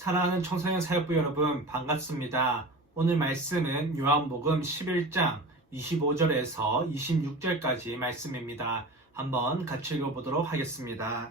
사랑하는 청소년 사역부 여러분 반갑습니다. 오늘 말씀은 요한복음 11장 25절에서 26절까지 말씀입니다. 한번 같이 읽어보도록 하겠습니다.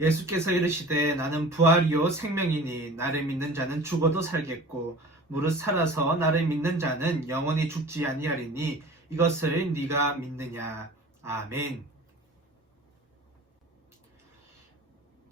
예수께서 이르시되 나는 부활이요 생명이니 나를 믿는 자는 죽어도 살겠고 무릇 살아서 나를 믿는 자는 영원히 죽지 아니하리니 이것을 네가 믿느냐. 아멘.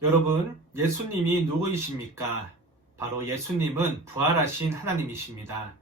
여러분, 예수님이 누구이십니까? 바로 예수님은 부활하신 하나님이십니다.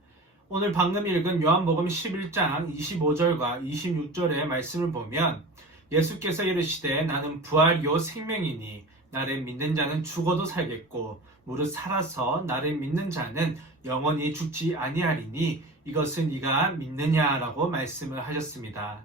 오늘 방금 읽은 요한복음 11장 25절과 26절의 말씀을 보면 예수께서 이르시되 나는 부활이요 생명이니 나를 믿는 자는 죽어도 살겠고 무릇 살아서 나를 믿는 자는 영원히 죽지 아니하리니 이것을 네가 믿느냐라고 말씀을 하셨습니다.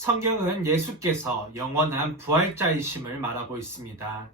성경은 예수께서 영원한 부활자이심을 말하고 있습니다.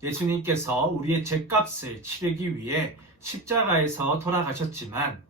예수님께서 우리의 죄값을 치르기 위해 십자가에서 돌아가셨지만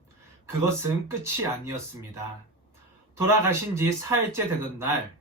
그것은 끝이 아니었습니다. 돌아가신 지 4일째 되던 날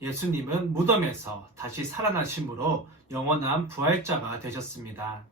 예수님은 무덤에서 다시 살아나심으로 영원한 부활자가 되셨습니다.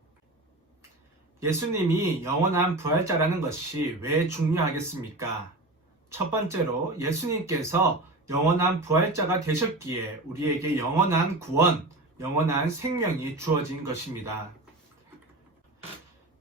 예수님이 영원한 부활자라는 것이 왜 중요하겠습니까? 첫 번째로 예수님께서 영원한 부활자가 되셨기에 우리에게 영원한 구원, 영원한 생명이 주어진 것입니다.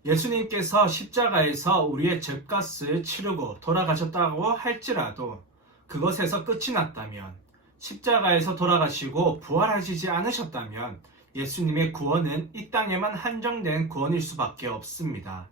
예수님께서 십자가에서 우리의 죄값을 치르고 돌아가셨다고 할지라도 그것에서 끝이 났다면, 십자가에서 돌아가시고 부활하시지 않으셨다면 예수님의 구원은 이 땅에만 한정된 구원일 수밖에 없습니다.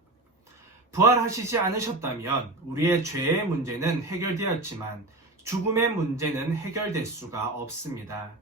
부활하시지 않으셨다면 우리의 죄의 문제는 해결되었지만 죽음의 문제는 해결될 수가 없습니다.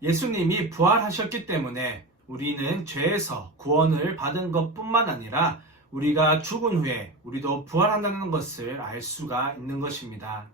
예수님이 부활하셨기 때문에 우리는 죄에서 구원을 받은 것뿐만 아니라 우리가 죽은 후에 우리도 부활한다는 것을 알 수가 있는 것입니다.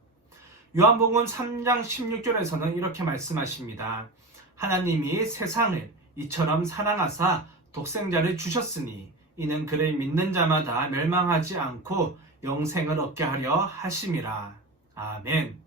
요한복음 3장 16절에서는 이렇게 말씀하십니다. 하나님이 세상을 이처럼 사랑하사 독생자를 주셨으니 이는 그를 믿는 자마다 멸망하지 않고 영생을 얻게 하려 하심이라. 아멘.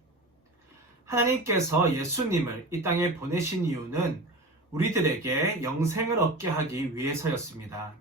하나님께서 예수님을 이 땅에 보내신 이유는 우리들에게 영생을 얻게 하기 위해서였습니다.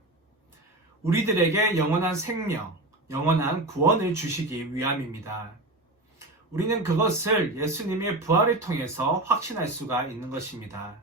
우리들에게 영원한 생명, 영원한 구원을 주시기 위함입니다. 우리는 그것을 예수님의 부활을 통해서 확신할 수가 있는 것입니다.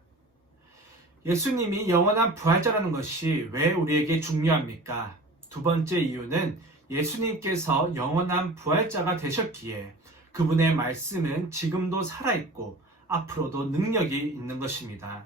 예수님이 영원한 부활자라는 것이 왜 우리에게 중요합니까? 두 번째 이유는 예수님께서 영원한 부활자가 되셨기에 그분의 말씀은 지금도 살아있고 앞으로도 능력이 있는 것입니다.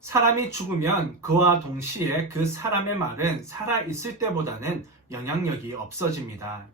사람이 죽으면 그와 동시에 그 사람의 말은 살아있을 때보다는 영향력이 없어집니다.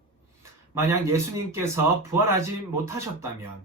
만약 예수님께서 부활하지 못하셨다면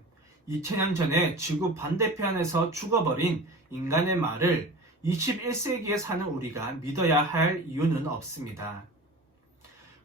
2000년 전에 지구 반대편에서 죽어버린 인간의 말을 21세기에 사는 우리가 믿어야 할 이유는 없습니다.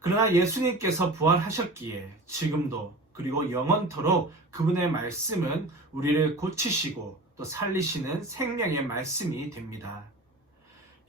그러나 예수님께서 부활하셨기에 지금도 그리고 영원토록 그분의 말씀은 우리를 고치시고 또 살리시는 생명의 말씀이 됩니다.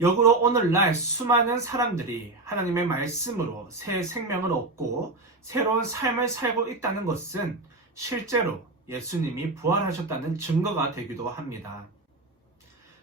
역으로 오늘날 수많은 사람들이 하나님의 말씀으로 새 생명을 얻고 새로운 삶을 살고 있다는 것은 실제로 예수님이 부활하셨다는 증거가 되기도 합니다.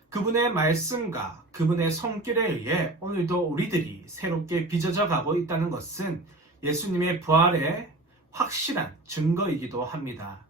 그분의 말씀과 그분의 손길에 의해 오늘도 우리들이 새롭게 빚어져 가고 있다는 것은 예수님의 부활의 확실한 증거이기도 합니다.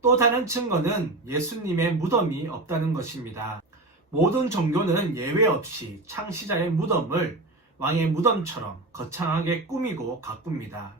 또 다른 증거는 예수님의 무덤이 없다는 것입니다. 모든 종교는 예외 없이 창시자의 무덤을 왕의 무덤처럼 거창하게 꾸미고 가꿉니다.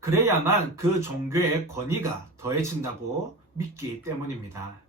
그래야만 그 종교의 권위가 더해진다고 믿기 때문입니다.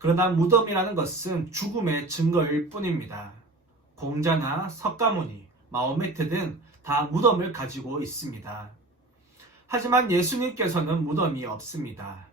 그러나 무덤이라는 것은 죽음의 증거일 뿐입니다. 공자나 석가모니, 마호메트 등 다 무덤을 가지고 있습니다. 하지만 예수님께서는 무덤이 없습니다.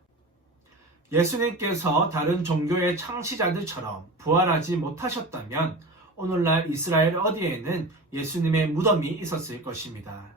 예수님께서 다른 종교의 창시자들처럼 부활하지 못하셨다면 오늘날 이스라엘 어디에는 예수님의 무덤이 있었을 것입니다.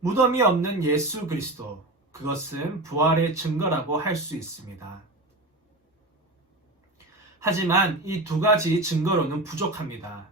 무덤이 없는 예수 그리스도, 그것은 부활의 증거라고 할 수 있습니다. 하지만 이 두 가지 증거로는 부족합니다.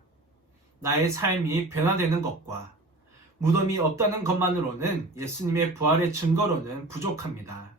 나의 삶이 변화되는 것과 무덤이 없다는 것만으로는 예수님의 부활의 증거로는 부족합니다.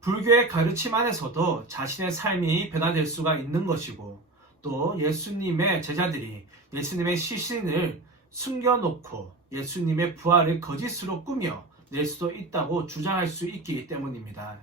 불교의 가르침 안에서도 자신의 삶이 변화될 수가 있는 것이고 또 예수님의 제자들이 예수님의 시신을 숨겨놓고 예수님의 부활을 거짓으로 꾸며 낼 수도 있다고 주장할 수 있기 때문입니다.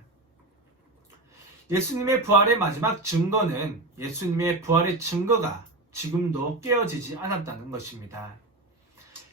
예수님의 부활의 마지막 증거는 예수님의 부활의 증거가 지금도 깨어지지 않았다는 것입니다.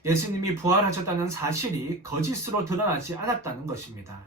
예수님이 부활하셨다는 사실이 거짓으로 드러나지 않았다는 것입니다.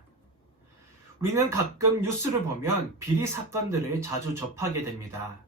우리는 가끔 뉴스를 보면 비리 사건들을 자주 접하게 됩니다.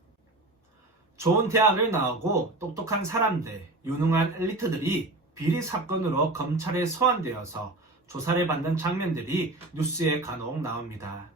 좋은 대학을 나오고 똑똑한 사람들, 유능한 엘리트들이 비리 사건으로 검찰에 소환되어서 조사를 받는 장면들이 뉴스에 간혹 나옵니다.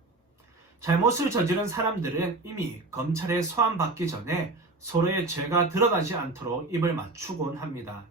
잘못을 저지른 사람들은 이미 검찰에 소환받기 전에 서로의 죄가 드러나지 않도록 입을 맞추곤 합니다.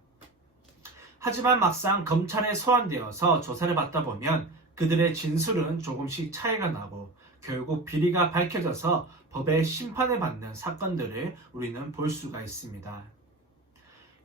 하지만 막상 검찰에 소환되어서 조사를 받다 보면 그들의 진술은 조금씩 차이가 나고 결국 비리가 밝혀져서 법의 심판을 받는 사건들을 우리는 볼 수가 있습니다.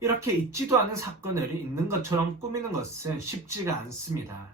이렇게 있지도 않은 사건을 있는 것처럼 꾸미는 것은 쉽지가 않습니다.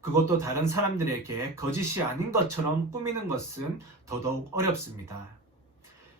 그것도 다른 사람들에게 거짓이 아닌 것처럼 꾸미는 것은 더더욱 어렵습니다.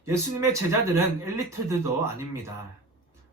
예수님의 제자들은 엘리트들도 아닙니다.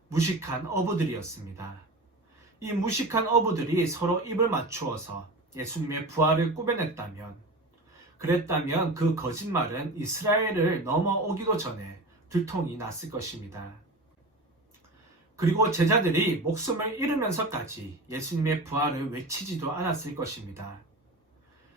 무식한 어부들이었습니다. 이 무식한 어부들이 서로 입을 맞추어서 예수님의 부활을 그랬다면 그 거짓말은 이스라엘을 넘어오기도 전에 들통이 났을 것입니다. 그리고 제자들이 목숨을 잃으면서까지 예수님의 부활을 외치지도 않았을 것입니다.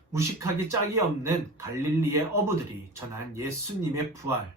무식하기 짝이 없는 갈릴리의 어부들이 전한 예수님의 부활,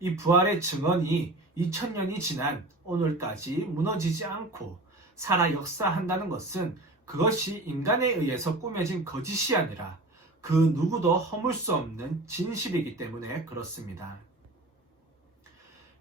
이 부활의 증언이 2000년이 지난 오늘까지 무너지지 않고 살아 역사한다는 것은 그것이 인간에 의해서 꾸며진 거짓이 아니라 그 누구도 허물 수 없는 진실이기 때문에 그렇습니다.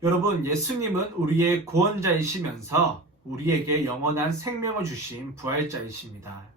여러분, 예수님은 우리의 구원자이시면서 우리에게 영원한 생명을 주신 부활자이십니다.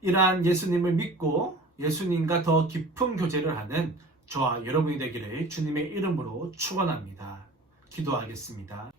이러한 예수님을 믿고 예수님과 더 깊은 교제를 하는 저와 여러분이 되기를 주님의 이름으로 축원합니다. 기도하겠습니다.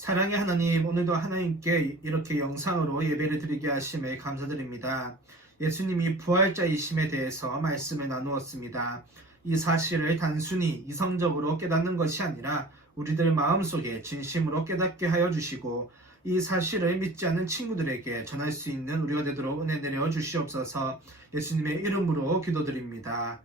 사랑의 하나님, 오늘도 하나님께 이렇게 영상으로 예배를 드리게 하심에 감사드립니다. 예수님이 부활자이심에 대해서 말씀을 나누었습니다. 이 사실을 단순히 이성적으로 깨닫는 것이 아니라 우리들 마음속에 진심으로 깨닫게 하여 주시고 이 사실을 믿지 않는 친구들에게 전할 수 있는 우리가 되도록 은혜 내려 주시옵소서. 예수님의 이름으로 기도드립니다.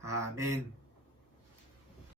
아멘.